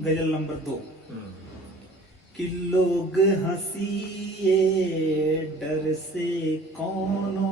Ghazal number 2। कि लोग हंसिए डर से कौनो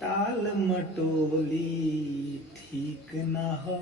टाल मटोली ठीक न हो।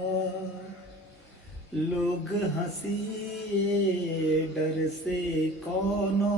लोग हंसिए डर से कौनो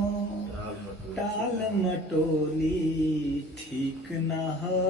टाल मटोली ठीक न हो।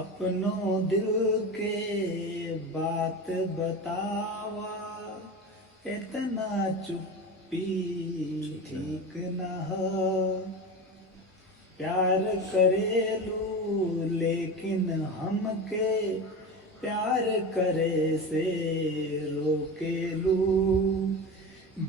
अपनों दिल के बात बतावा इतना चुप्पी ठीक न हो। प्यार करेलू लेकिन हमके प्यार करे से रोकेलू।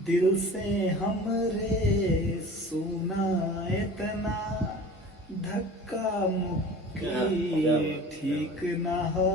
दिल से हमरे सुना इतना धक्का मुक्की ठीक न हो।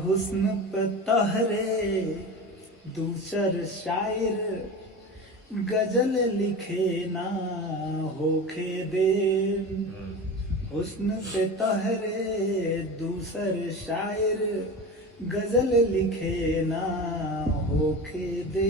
हुस्न पे तहरे दूसर शायर गजल लिखे ना होखे दे। हुस्न पे तहरे दूसर शायर गजल लिखे ना होखे दे।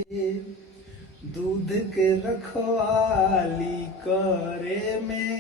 दूध के रखवाली करे में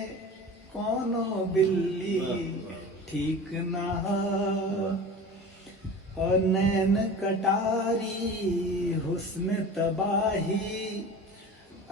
कोनो बिल्ली ठीक ना हो। और नैन कटारी हुस्न तबाही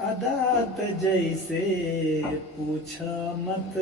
अदात जैसे पूछा मत।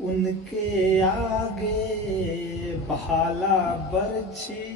उनके आगे भाला बरछी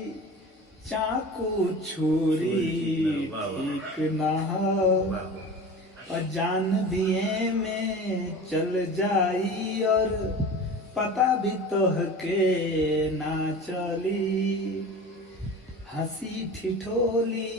चाकू छुरी ठीक ना हो। और जान दिए में चल जाई और पता भी तोहके ना चली। हंसी ठिठोली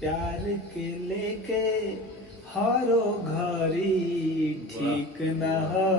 प्यार के लेके हरो घड़ी ठीक न हो।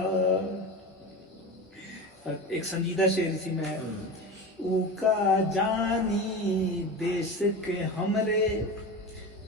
एक संजीदा शेर इसी में है। उका जानी देश के हमरे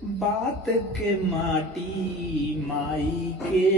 बात के माटी माई के।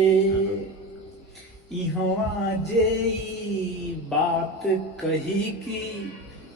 इहवा जेई बात कही की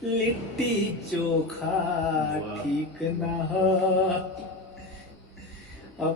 लिट्टी चोखा ठीक न हो।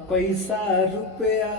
पैसा रुपया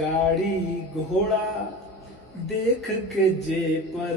गाड़ी घोड़ा देख के जे पर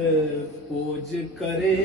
पोज करे।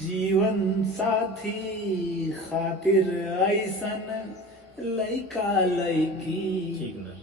जीवन साथी खातिर ऐसन लइका लइकी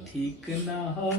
ठीक न हो।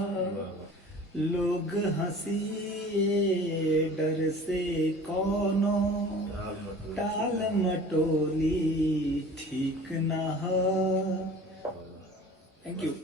लोग हंसिए डर से कौनो टाल मटोली ठीक न हो। Thank you.